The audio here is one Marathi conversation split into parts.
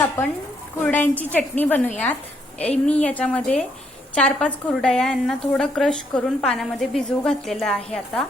आपण कुरड्यांची चटणी बनवूयात। मी याच्यामध्ये 4-5 कुरड्या यांना थोडं क्रश करून पाण्यामध्ये भिजवू घातलेलं आहे। आता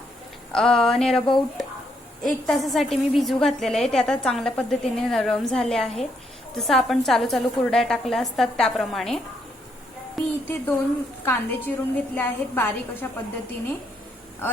नियर अबाउट 1 तासासाठी मी भिजवू घातलेले आहे। ते आता चांगल्या पद्धतीने नरम झाले आहेत, जसं आपण चालू कुरड्या टाकल्या असतात त्याप्रमाणे। मी इथे 2 कांदे चिरून घेतले आहेत बारीक अशा पद्धतीने।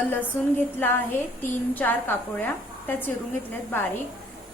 लसूण घेतला आहे 3-4 कापोळ्या, त्या चिरून घेतल्यात बारीक।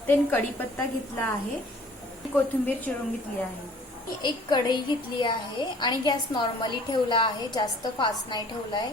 तेन कढीपत्ता घेतला आहे, कोथिंबीर चिरून घेतली आहे। एक कढई घेतली आहे आणि गॅस नॉर्मली ठेवला आहे, जास्त फास्ट नाही ठेवलाय।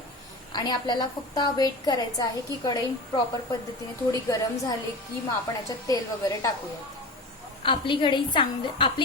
आणि आपल्याला फक्त वेट करायचा आहे की कढई प्रॉपर पद्धतीने थोडी गरम झाली की मग आपण याच्यात तेल वगैरे टाकूयात। आपली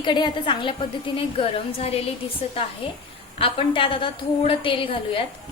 कढई आता चांगल्या पद्धतीने गरम झालेली दिसत आहे। आपण त्यात आता थोडं तेल घालूयात।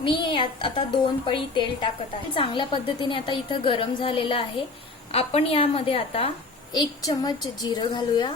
मी यात आता 2 पळी तेल टाकत आहे। चांगल्या पद्धतीने आता इथं गरम झालेलं आहे। आपण यामध्ये आता 1 चम्मच जिरं घालूया,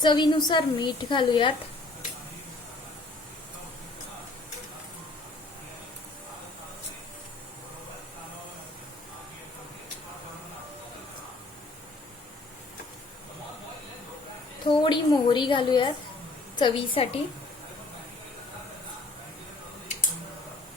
चवीनुसार मीठ घालूयात, थोडी मोहरी घालूयात चवीसाठी।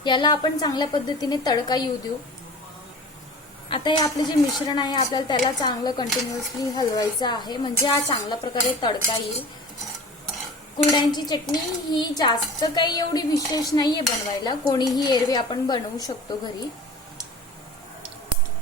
याला आपण चांगल्या पद्धतीने तडका येऊ देऊ। आता हे आपले जे मिश्रण आहे आपल्याला त्याला चांगलं कंटिन्युअसली हलवायचं आहे, म्हणजे हा चांगल्या प्रकारे तडका येईल। कुरड्यांची चटणी ही जास्त काही एवढी विशेष नाहीये बनवायला, कोणीही एरवी आपण बनवू शकतो घरी।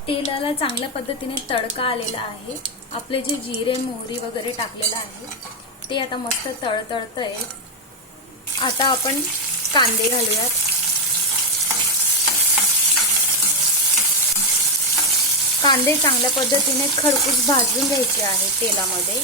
तेलाला चांगल्या पद्धतीने तडका आलेला आहे। आपले जे जिरे मोहरी वगैरे टाकलेलं आहे ते आता मस्त तळतळतंय। आता आपण कांदे घालूयात। कांदे चांगल्या पद्धतीने खरपूस भाजून घ्यायचे आहे तेलामध्ये,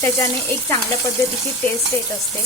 त्याच्याने एक चांगल्या पद्धतीची टेस्ट येत असते।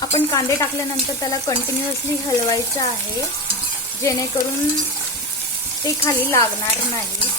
आपण कांदे टाकल्यानंतर त्याला कंटिन्युअसली हलवायचं आहे, जेणेकरून ते खाली लागणार नाही।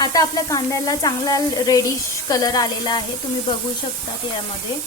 आता आपल्या कांद्याला चांगला रेडिश कलर आलेला आहे, तुम्ही बघू शकता यामध्ये।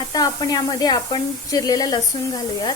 आता आपण चिरलेला लसूण घालूयात,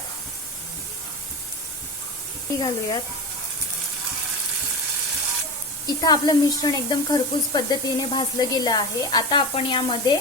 इथं आपलं मिश्रण एकदम खरपूस पद्धतीने भाजलं गेलं आहे। आता आपण यामध्ये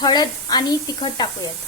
हळद आणि तिखट टाकूयात।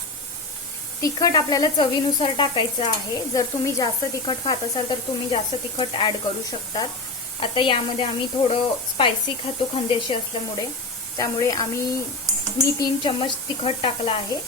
तिखट आपल्याला चवीनुसार टाकायचं आहे, जर तुम्ही जास्त तिखट खात असाल तर तुम्ही जास्त तिखट ऍड करू शकतात। आता यामध्ये आम्ही थोडं स्पायसी खातो खानदेशी असल्यामुळे, त्यामुळे मी 3 चम्मच तिखट टाकला आहे।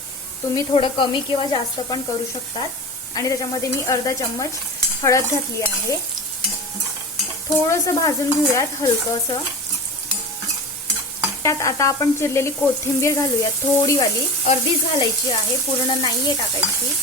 तुम्ही थोडं कमी किंवा जास्त पण करू शकतात। आणि त्याच्यामध्ये मी अर्धा चम्मच हळद घातली आहे। थोडंसं भाजून घेऊयात हलकं असं। त्यात आता आपण चिरलेली कोथिंबीर घालूयात, थोडी वाली, अर्धीच घालायची आहे, पूर्ण नाहीये टाकायची।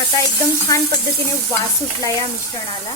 आता एकदम छान पद्धतीने वास सुटला या मिश्रणाला।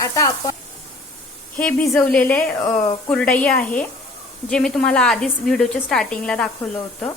आता आपण हे भिजवलेले कुरडई आहे, जे मी तुम्हाला आधीच व्हिडिओच्या स्टार्टिंगला दाखवलं होतं।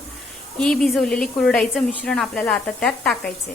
ही भिजवलेली कुरडईचं मिश्रण आपल्याला आता त्यात टाकायचंय।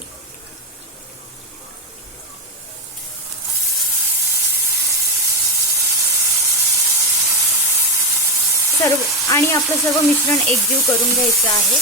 आणि आपलं सर्व मिश्रण एकजीव करून घ्यायचं आहे।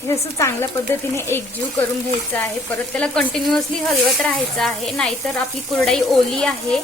हे असं चांगल्या पद्धतीने एकजीव करून घ्यायचं आहे। परत त्याला कंटिन्युअसली हलवत राहायचं आहे, नाहीतर आपली कुरडई ओली आहे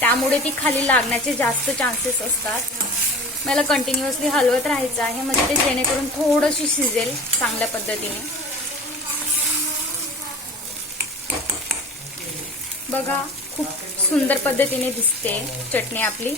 त्यामुळे ती खाली लागण्याचे जास्त चान्सेस असतात। मला कंटिन्युअसली हलवत राहायचं आहे, म्हणजे ते जेणेकरून थोडीशी शिजेल चांगल्या पद्धतीने। बघा खूप सुंदर पद्धतीने दिसते चटणी आपली।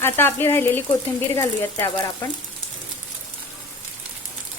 आता आपली राहिलेली कोथिंबीर घालूयात त्यावर आपण।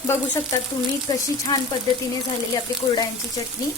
बघू शकता तुम्ही कशी छान पद्धतीने झालेली आपली कुरड्यांची चटणी।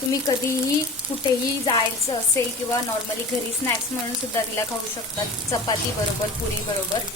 तुम्ही कधीही कुठेही जायचं असेल किंवा नॉर्मली घरी स्नॅक्स म्हणून सुद्धा तिला खाऊ शकतात, चपाती बरोबर, पुरी बरोबर।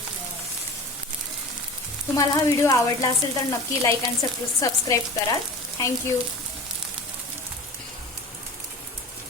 तुम्हाला हा व्हिडिओ आवडला असेल तर नक्की लाईक आणि सबस्क्राईब करा. थँक्यू.